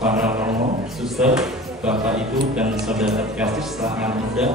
para romo, suster, bapak, ibu, dan saudara kasih setelah anak muda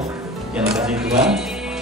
yang dikasihi Tuhan.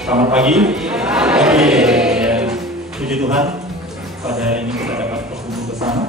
Selamat pagi. Pagi. Ya, puji Tuhan, pada hari ini kita dapat berkumpul bersama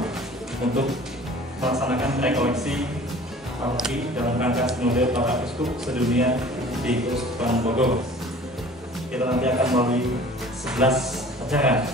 untuk melaksanakan rekoleksi paroki dalam rangka sinode para uskup sedunia di Keuskupan Bogor. Kita nanti akan melalui 11 acara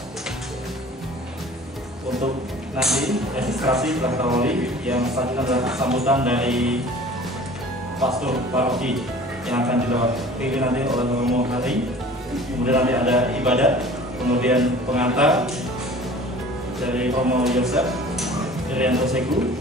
untuk nanti registrasi pendaftaran yang selanjutnya adalah sambutan dari pastor paroki yang akan diwakili nanti oleh Romo Hari. Kemudian nanti ada ibadat, kemudian pengantar dari Romo Yosef Irianto Segu,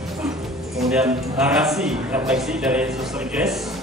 kemudian narasi refleksi dari Suster Grace,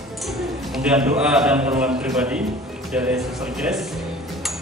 kemudian doa dan renungan pribadi dari Suster Grace,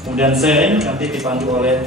kemudian sharing nanti dipandu oleh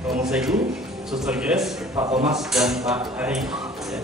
Romo Segu, Suster Grace, Pak Thomas, dan Pak Hari. Ya.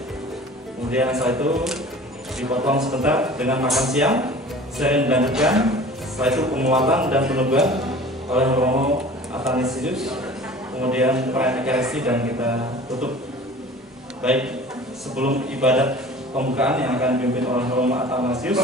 Kemudian setelah itu dipotong sebentar dengan makan siang, sharing dilanjutkan. Setelah itu penguatan dan peneguhan oleh Romo Athanasius, kemudian perayaan Ekaristi, dan kita tutup. Baik, sebelum ibadat pembukaan yang akan dipimpin oleh Romo Athanasius,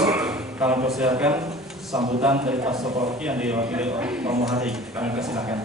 kami persilakan sambutan dari pastor paroki yang diwakili oleh Romo Hari. Kami persilakan.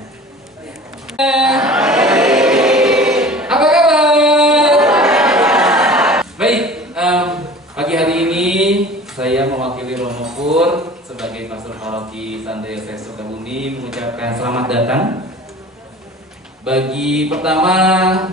Apa kabar? Baik, pagi hari ini saya mewakili Romo Pur sebagai pastor paroki Santo Yosef Sukabumi mengucapkan selamat datang bagi pertama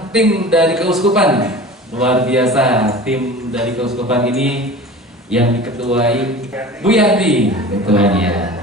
tim dari Keuskupan. Luar biasa, tim dari Keuskupan ini yang diketuai Bu Yanti ketuanya.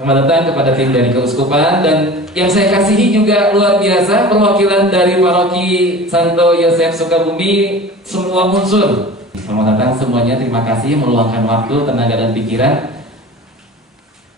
Selamat datang kepada tim dari Keuskupan, dan yang saya kasihi juga luar biasa perwakilan dari paroki Santo Yosef Sukabumi, semua unsur. Selamat datang semuanya, terima kasih meluangkan waktu, tenaga, dan pikiran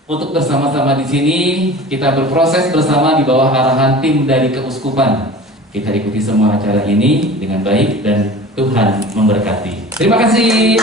untuk bersama-sama di sini. Kita berproses bersama di bawah arahan tim dari Keuskupan. Kita ikuti semua acara ini dengan baik dan Tuhan memberkati. Terima kasih.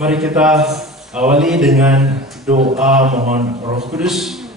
Mari kita awali dengan doa mohon Roh Kudus.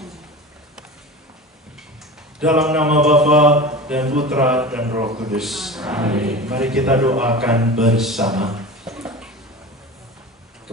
Dalam nama Bapa dan Putra dan Roh Kudus. Amin. Mari kita doakan bersama.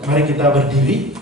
Mari kita berdiri.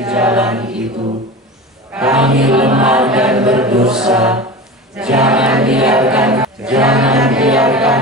Di jalan itu kami lemah dan berdosa. Jangan biarkan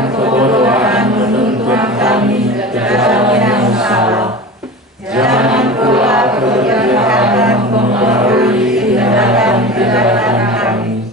kebodohan menuntun kami ke jalan yang salah. Jangan pula kegelisahan mempengaruhi tindakan kami.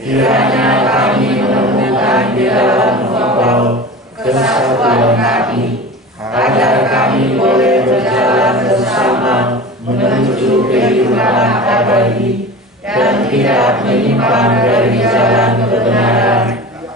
Kiranya kami menemukan di dalam Engkau kesatuan hati, agar kami boleh berjalan bersama menuju kehidupan abadi dan tidak menyimpang dari jalan kebenaran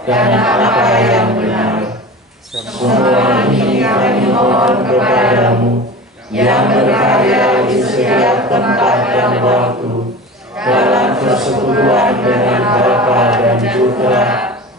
dan apa yang benar. Semua ini kami mohon kepadamu yang berkarya di setiap tempat dan waktu, dalam persekutuan dengan Bapa dan Putra,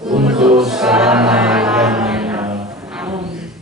untuk selama-lamanya. Amin.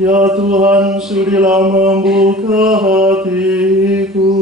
Ya Tuhan, sudilah membuka hatiku,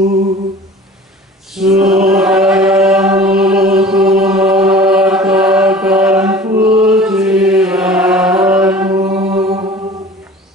supaya mulutku mengatakan pujianmu.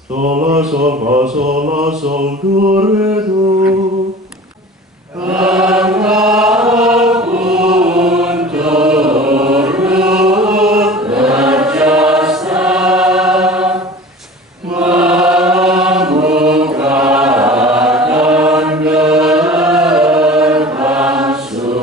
Sola sol fa sola sol do re do. Engkau pun turut berjasa membuka dan gerbang surga.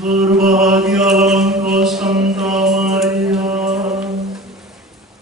Berbahagialah engkau Santa Maria,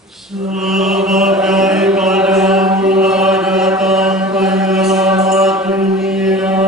sebab daripadamu datang penyelamat dunia.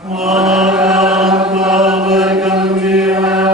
Maka engkau bergembira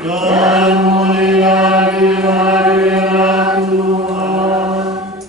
dan mulia di hadirat Tuhan.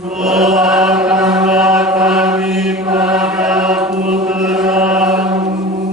Doakanlah kami pada putra-Mu,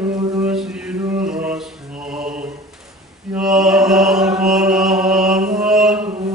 Kudus idolas lo, yang melahalaku.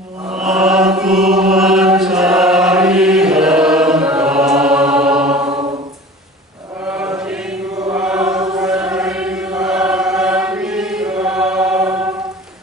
Aku mencari Engkau.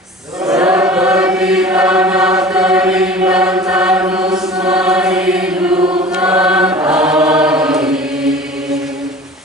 Seperti tanah kering dan tandus merindukan air.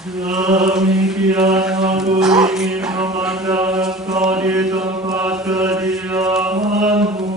Demikian aku ingin memandang Engkau di tempat kediaman-Mu,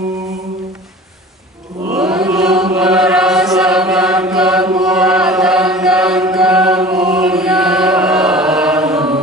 untuk merasakan kekuatan dan kemuliaan-Mu.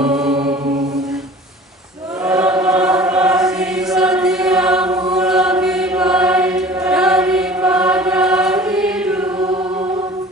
Sebab kasih setiamu lebih baik daripada hidup.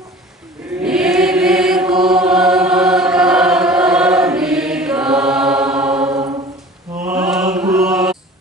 Bibirku memegahkan Engkau.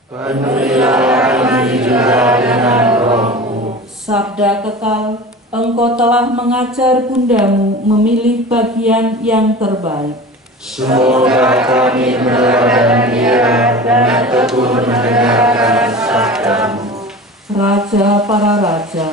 Penuhilah kami juga dengan Roh-Mu. Sabda kekal, Engkau telah mengajar bundamu memilih bagian yang terbaik. Semoga kami meneladani dia dan tekun mendengarkan sabda-Mu. Raja para raja,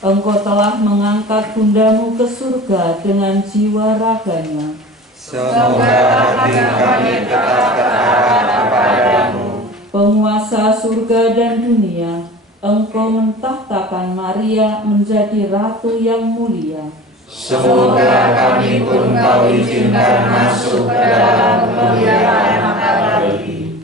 Engkau telah mengangkat bundamu ke surga dengan jiwa raganya. Semoga hati kami tetap terarah kepadamu. Penguasa surga dan dunia, Engkau mentahtakan Maria menjadi ratu yang mulia. Semoga kami pun Kau izinkan masuk ke dalam kemuliaan abadi.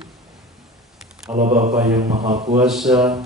Allah Bapa yang Maha Kuasa,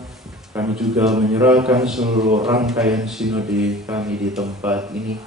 kami juga menyerahkan seluruh rangkaian sinode kami di tempat ini.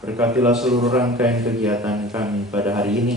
Berkatilah seluruh rangkaian kegiatan kami pada hari ini,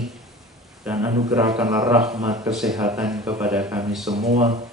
dan anugerahkanlah rahmat kesehatan kepada kami semua.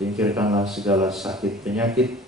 Singkirkanlah segala sakit penyakit,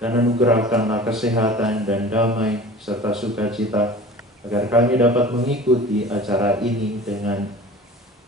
dan anugerahkanlah kesehatan dan damai serta sukacita, agar kami dapat mengikuti acara ini dengan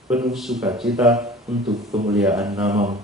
penuh sukacita untuk kemuliaan nama-Mu.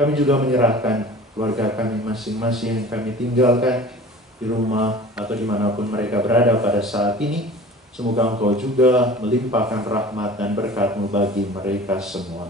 Kami juga menyerahkan keluarga kami masing-masing yang kami tinggalkan di rumah atau dimanapun mereka berada pada saat ini. Semoga Engkau juga melimpahkan rahmat dan berkat-Mu bagi mereka semua.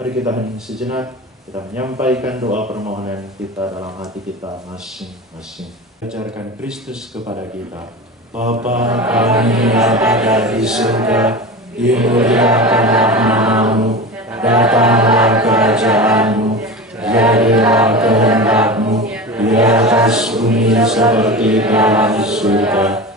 Mari kita hening sejenak, kita menyampaikan doa permohonan kita dalam hati kita masing-masing. Ajarkan Kristus kepada kita. Bapa kami yang ada di surga, dimuliakanlah nama-Mu, datanglah kerajaan-Mu, jadilah kehendak-Mu di atas bumi seperti dalam surga.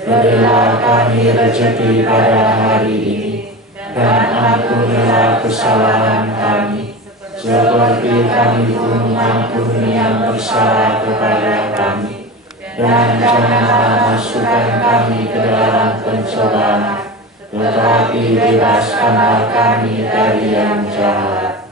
Berilah kami rezeki pada hari ini, dan ampunilah kesalahan kami, seperti kami pun mengampuni yang bersalah kepada kami. Dan janganlah masukkan kami ke dalam pencobaan, tetapi bebaskanlah kami dari yang jahat.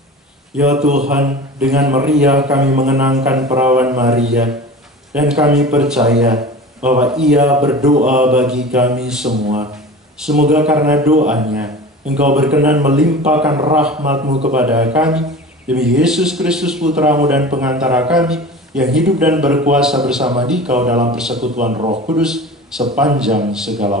Ya Tuhan, dengan meriah kami mengenangkan perawan Maria, dan kami percaya bahwa ia berdoa bagi kami semua. Semoga karena doanya, Engkau berkenan melimpahkan rahmat-Mu kepada kami, demi Yesus Kristus Putra-Mu dan pengantara kami, yang hidup dan berkuasa bersama Dikau dalam persekutuan Roh Kudus sepanjang segala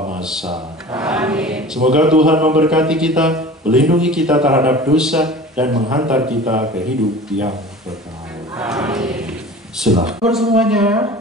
masa. Amin. Semoga Tuhan memberkati kita, melindungi kita terhadap dosa, dan menghantar kita ke hidup yang kekal. Amin. Silakan semuanya.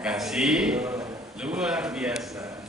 Kasih luar biasa.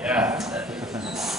Ya.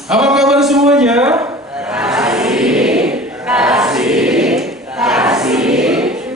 Apa kabar semuanya? Kasih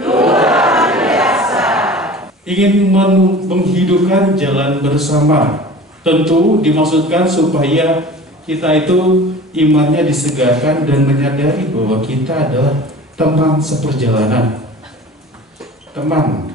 luar biasa. Ingin menghidupkan jalan bersama. Tentu dimaksudkan supaya kita itu imannya disegarkan dan menyadari bahwa kita adalah teman seperjalanan. teman.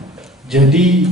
Jadi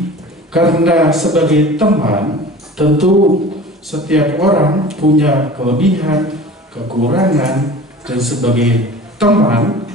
karena sebagai teman, tentu setiap orang punya kelebihan, kekurangan, dan sebagai teman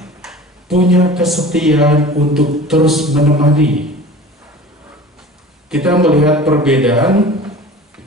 punya kesetiaan untuk terus menemani. Kita melihat perbedaan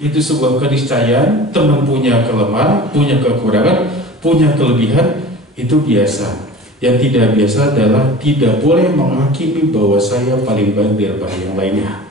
itu sebuah keniscayaan. Teman punya kelemahan, punya kekurangan, punya kelebihan, itu biasa. Yang tidak biasa adalah tidak boleh menghakimi bahwa saya paling baik daripada yang lainnya,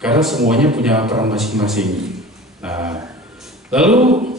karena semuanya punya peran masing-masing. Nah, lalu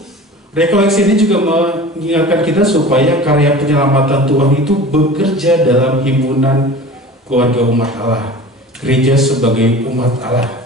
rekoleksi ini juga mengingatkan kita supaya karya penyelamatan Tuhan itu bekerja dalam himpunan keluarga umat Allah, gereja sebagai umat Allah.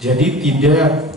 Jadi tidak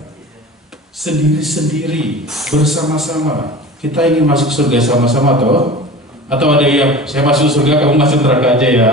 sendiri-sendiri, bersama-sama. Kita ingin masuk surga sama-sama atau ada yang saya masuk surga kamu masuk neraka aja ya?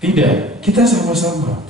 Tidak, kita sama-sama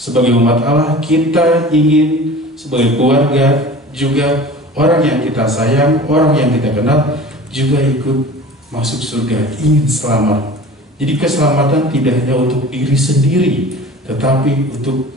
sebagai umat Allah. Kita ingin sebagai keluarga, juga orang yang kita sayang, orang yang kita kenal juga ikut masuk surga, ingin selamat. Jadi keselamatan tidak hanya untuk diri sendiri, tetapi untuk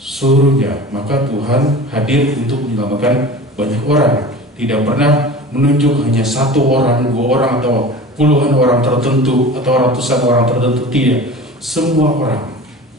seluruhnya. Maka Tuhan hadir untuk menyelamatkan banyak orang. Tidak pernah menunjuk hanya satu orang, dua orang, atau puluhan orang tertentu, atau ratusan orang tertentu. Tidak, semua orang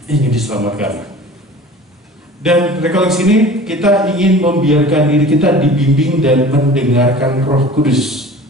ingin diselamatkan. Dan rekoleksi ini kita ingin membiarkan diri kita dibimbing dan mendengarkan Roh Kudus.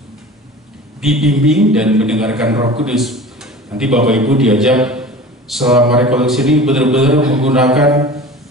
Dibimbing dan mendengarkan Roh Kudus. Nanti Bapak Ibu diajak selama rekoleksi ini benar-benar menggunakan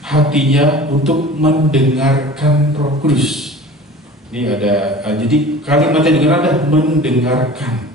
hatinya untuk mendengarkan Roh Kudus. Ini ada, jadi kalimat yang dengar ada mendengarkan,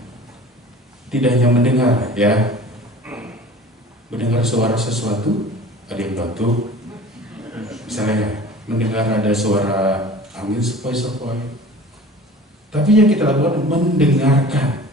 tidak hanya mendengar ya. Mendengar suara sesuatu, ada yang batuk, misalnya mendengar ada suara angin sepoi-sepoi. Tapi yang kita lakukan mendengarkan.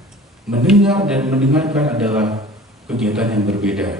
Mendengar dan mendengarkan adalah kegiatan yang berbeda.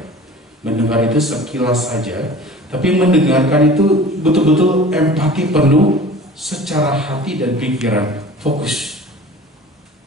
Mendengar itu sekilas saja, tapi mendengarkan itu betul-betul empati penuh secara hati dan pikiran, fokus.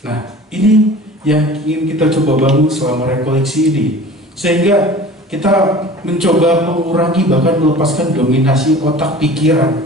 Nah, ini yang ingin kita coba bangun selama rekoleksi ini, sehingga kita mencoba mengurangi bahkan melepaskan dominasi otak pikiran.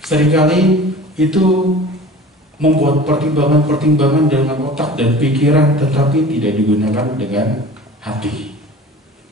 Seringkali itu membuat pertimbangan-pertimbangan dengan otak dan pikiran, tetapi tidak digunakan dengan hati.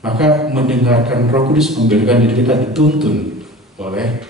Maka mendengarkan Roh Kudus membiarkan diri kita dituntun oleh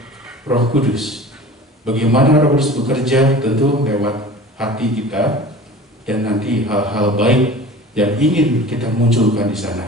Roh Kudus. Bagaimana Roh Kudus bekerja? Tentu lewat hati kita, dan nanti hal-hal baik yang ingin kita munculkan di sana.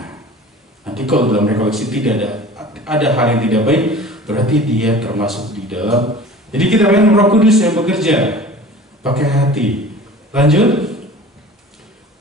Nanti kalau dalam rekoleksi tidak ada hal yang tidak baik, berarti dia termasuk di dalam. Jadi kita pengen Roh Kudus yang bekerja pakai hati. Lanjut.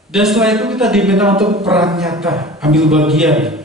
Dan setelah itu kita diminta untuk peran nyata, ambil bagian,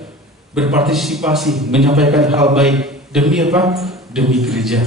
berpartisipasi, menyampaikan hal baik. Demi apa? Demi gereja.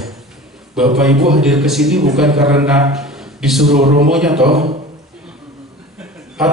Bapak Ibu hadir ke sini bukan karena disuruh romonya atau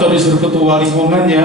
disuruh ketua lingkungannya,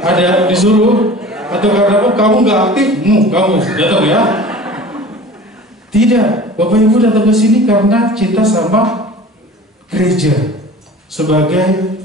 ada disuruh, atau karena kamu nggak aktif, kamu datang ya? Tidak, Bapak Ibu datang ke sini karena cinta sama gereja sebagai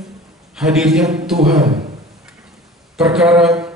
hadirnya Tuhan. Perkara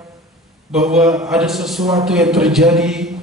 bahwa ada sesuatu yang terjadi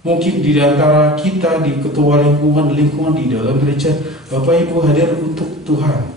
mungkin di antara kita, di ketua lingkungan di dalam gereja, Bapak Ibu hadir untuk Tuhan,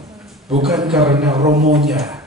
bukan karena romonya,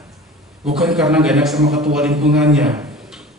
bukan karena gak enak sama ketua lingkungannya,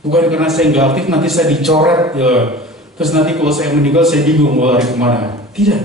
bukan karena saya nggak aktif nanti saya dicoret ya. Terus nanti kalau saya meninggal saya bingung mau lari kemana. Tidak,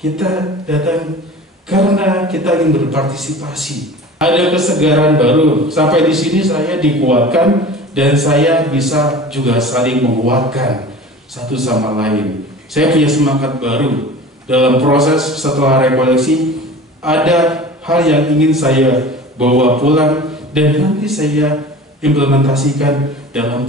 kita datang karena kita ingin berpartisipasi. Ada kesegaran baru. Sampai di sini saya dikuatkan dan saya bisa juga saling menguatkan satu sama lain. Saya punya semangat baru dalam proses setelah rekoleksi. Ada hal yang ingin saya bawa pulang dan nanti saya implementasikan dalam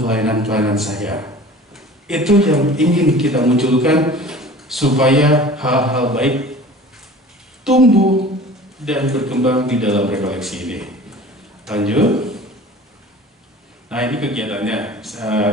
pelayanan-pelayanan saya. Itu yang ingin kita munculkan supaya hal-hal baik tumbuh dan berkembang di dalam rekoleksi ini. Lanjut. Nah, ini kegiatannya.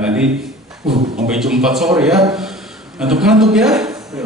Nanti sampai jam 4 sore ya. Ngantuk-ngantuk ya.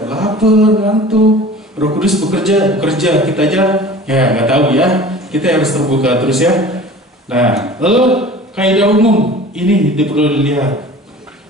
Lapar, ngantuk. Roh Kudus bekerja. Kita aja ya nggak tahu ya. Kita harus terbuka terus ya. Nah, lalu kaidah umum ini perlu dilihat.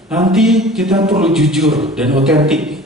Nanti kita perlu jujur dan otentik.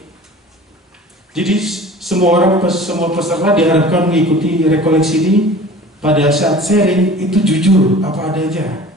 Jadi semua peserta diharapkan mengikuti rekoleksi ini pada saat sharing itu jujur apa adanya.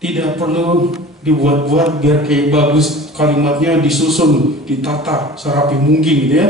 Tidak perlu dibuat-buat biar kayak bagus kalimatnya, disusun, ditata serapi mungkin gitu ya.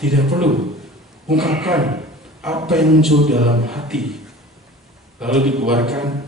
Tidak perlu. Ungkapkan apa yang muncul dalam hati, lalu dikeluarkan.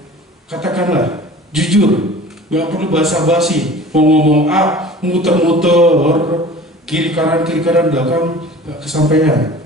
Katakanlah jujur, nggak perlu basa-basi. Mau ngomong A, muter-muter kiri kanan belakang nggak kesampaian.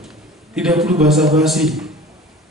Tidak perlu basa-basi.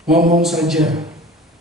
Ngomong saja,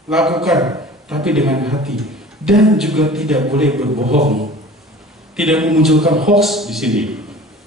lakukan, tapi dengan hati. Dan juga tidak boleh berbohong. Tidak memunculkan hoax di sini.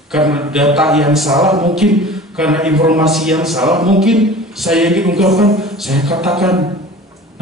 Karena data yang salah mungkin, karena informasi yang salah mungkin saya ingin ungkapkan, saya katakan.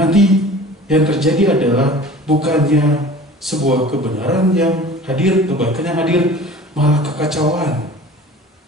Nanti yang terjadi adalah bukannya sebuah kebenaran yang hadir, kebaikan yang hadir, malah kekacauan.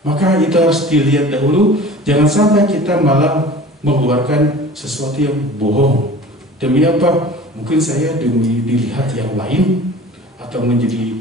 Maka itu harus dilihat dahulu. Jangan sampai kita malah mengeluarkan sesuatu yang bohong. Demi apa? Mungkin saya demi dilihat yang lain atau menjadi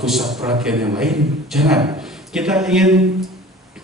pusat perhatian yang lain. Jangan. Kita ingin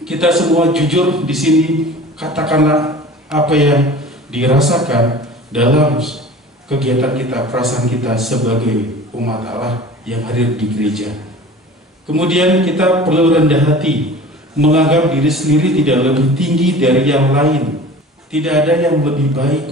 kita semua jujur di sini. Katakanlah apa yang dirasakan dalam kegiatan kita, perasaan kita sebagai umat Allah yang hadir di gereja. Kemudian kita perlu rendah hati, menganggap diri sendiri tidak lebih tinggi dari yang lain. Tidak ada yang lebih baik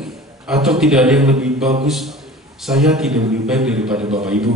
atau tidak ada yang lebih bagus. Saya tidak lebih baik daripada Bapak Ibu.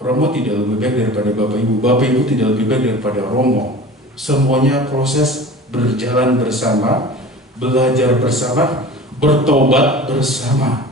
Romo tidak lebih baik daripada Bapak Ibu. Bapak Ibu tidak lebih baik daripada Romo. Semuanya proses berjalan bersama, belajar bersama, bertobat bersama.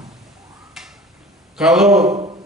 Kalau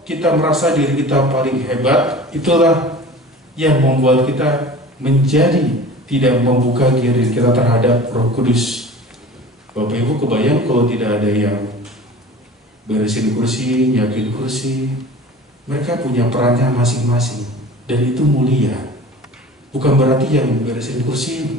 kita merasa diri kita paling hebat, itulah yang membuat kita menjadi tidak membuka diri kita terhadap Roh Kudus. Bapak Ibu kebayang kalau tidak ada yang beresin kursi, nyiapin kursi. Mereka punya perannya masing-masing dan itu mulia. Bukan berarti yang beresin kursi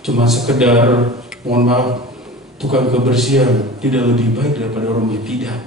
cuma sekedar mohon maaf tukang kebersihan tidak lebih baik daripada orang yang tidak.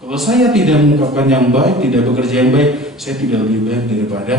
Kalau saya tidak mengungkapkan yang baik, tidak bekerja yang baik, saya tidak lebih baik daripada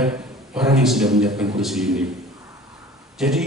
orang yang sudah menyiapkan kursi ini. Jadi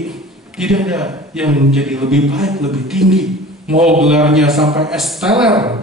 tidak ada yang menjadi lebih baik, lebih tinggi. Mau gelarnya sampai esteller,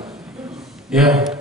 ya.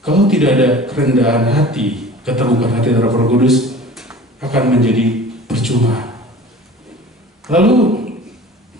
Kalau tidak ada kerendahan hati, keterbukaan hati terhadap Roh Kudus, akan menjadi percuma. Lalu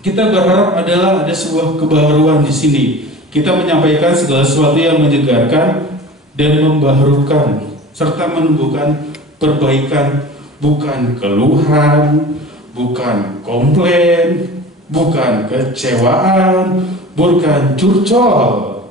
kita berharap adalah ada sebuah kebaharuan di sini. Kita menyampaikan segala sesuatu yang menyegarkan dan membaharukan serta menumbuhkan perbaikan, bukan keluhan, bukan komplain, bukan kecewaan, bukan curcol.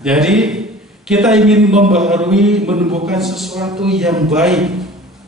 Jadi kita ingin membaharui, menumbuhkan sesuatu yang baik.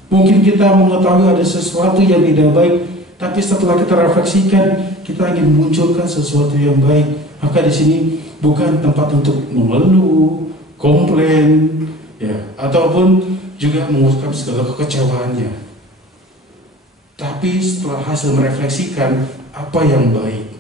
Mungkin kita mengetahui ada sesuatu yang tidak baik, tapi setelah kita refleksikan, kita ingin memunculkan sesuatu yang baik. Maka di sini bukan tempat untuk mengeluh, komplain, ya, ataupun juga mengungkapkan segala kekecewaannya. Tapi setelah hasil merefleksikan apa yang baik,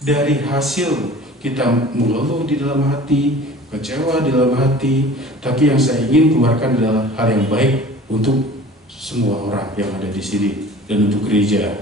dari hasil kita mengeluh di dalam hati, kecewa di dalam hati, tapi yang saya ingin keluarkan adalah hal yang baik untuk semua orang yang ada di sini dan untuk gereja.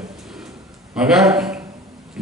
Maka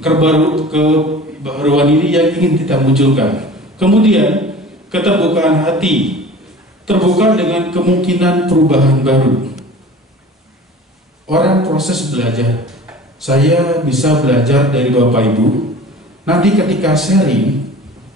kebaruan ini yang ingin kita munculkan. Kemudian keterbukaan hati, terbuka dengan kemungkinan perubahan baru. Orang proses belajar. Saya bisa belajar dari Bapak Ibu. Nanti ketika sharing,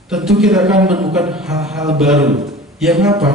tentu kita akan menemukan hal-hal baru. Yang apa?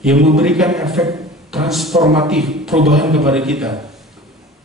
Yang memberikan efek transformatif, perubahan kepada kita.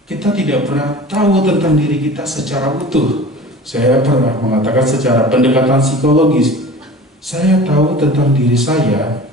Kita tidak pernah tahu tentang diri kita secara utuh. Saya pernah mengatakan secara pendekatan psikologis, saya tahu tentang diri saya,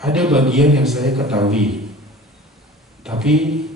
ada bagian yang saya ketahui, tapi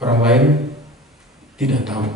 orang lain tidak tahu.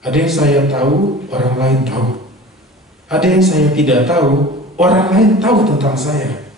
Ada yang saya tahu, orang lain tahu. Ada yang saya tidak tahu, orang lain tahu tentang saya.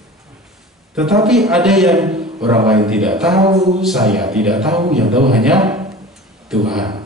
Tetapi ada yang orang lain tidak tahu, saya tidak tahu, yang tahu hanya Tuhan.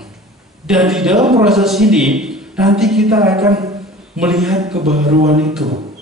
Dan di dalam proses ini nanti kita akan melihat kebaruan itu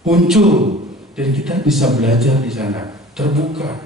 muncul dan kita bisa belajar di sana, terbuka,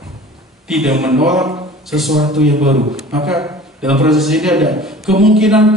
tidak menolak sesuatu yang baru. Maka dalam proses ini ada kemungkinan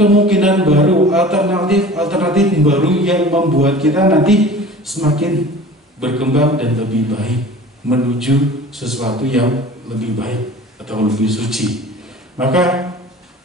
baru, alternatif baru yang membuat kita nanti semakin berkembang dan lebih baik menuju sesuatu yang lebih baik atau lebih suci. Maka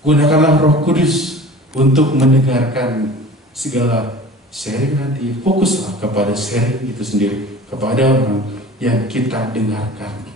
gunakanlah Roh Kudus untuk mendengarkan segala sharing nanti. Fokuslah kepada sharing itu sendiri, kepada orang yang kita dengarkan.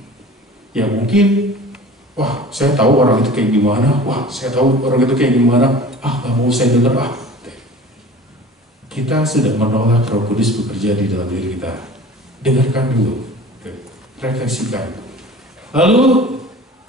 Ya mungkin, wah saya tahu orang itu kayak gimana, gak mau saya dengar. Kita sudah menolak Roh Kudus bekerja di dalam diri kita. Dengarkan dulu, refleksikan. Lalu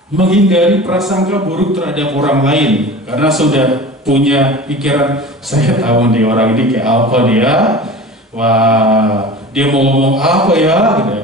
menghindari prasangka buruk terhadap orang lain, karena sudah punya pikiran, saya tahu nih orang ini kayak apa dia, wah dia mau ngomong apa ya, gitu.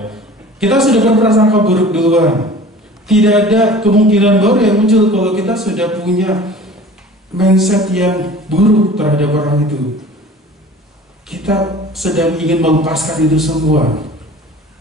Kita sudah berprasangka buruk duluan. Tidak ada kemungkinan baru yang muncul kalau kita sudah punya mindset yang buruk terhadap orang itu. Kita sedang ingin melepaskan itu semua.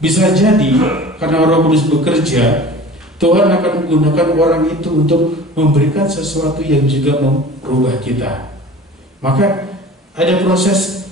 Bisa jadi karena Roh Kudus bekerja, Tuhan akan menggunakan orang itu untuk memberikan sesuatu yang juga merubah kita. Maka ada proses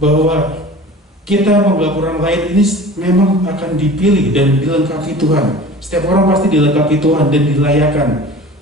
bahwa kita menganggap orang lain ini memang akan dipilih dan dilengkapi Tuhan. Setiap orang pasti dilengkapi Tuhan dan dilayakkan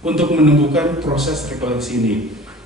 untuk menemukan proses rekoleksi ini.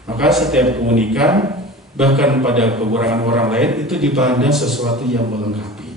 Maka setiap keunikan, bahkan pada kekurangan orang lain, itu dipandang sesuatu yang melengkapi.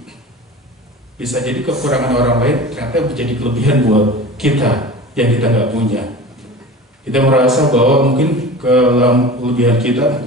Bisa jadi kekurangan orang lain ternyata menjadi kelebihan buat kita yang kita nggak punya. Kita merasa bahwa mungkin kelebihan kita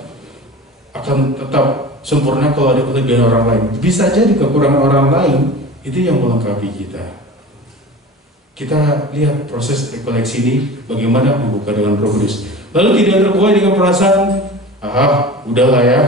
akan tetap sempurna kalau ada kelebihan orang lain. Bisa jadi kekurangan orang lain itu yang melengkapi kita. Kita lihat proses rekoleksi ini bagaimana membuka dengan Roh Kudus. Lalu tidak terbuai dengan perasaan, udahlah ya,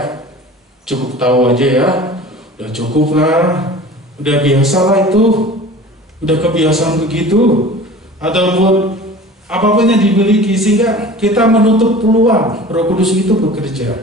cukup tahu aja ya, udah cukup lah, udah biasa lah itu, udah kebiasaan begitu, ataupun apapun yang dimiliki, sehingga kita menutup peluang Roh Kudus itu bekerja.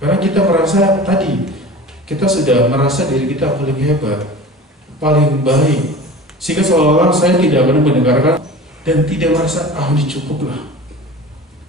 Karena kita merasa tadi, kita sudah merasa diri kita paling hebat, paling baik, sehingga seolah-olah saya tidak akan mendengarkan dan tidak merasa ini cukup lah,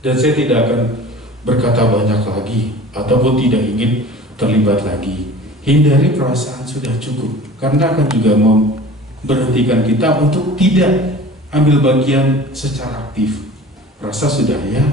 dan saya tidak akan berkata banyak lagi ataupun tidak ingin terlibat lagi. Hindari perasaan sudah cukup, karena akan juga memberhentikan kita untuk tidak ambil bagian secara aktif. Rasa sudah ya,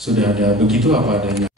sudah ada begitu apa adanya.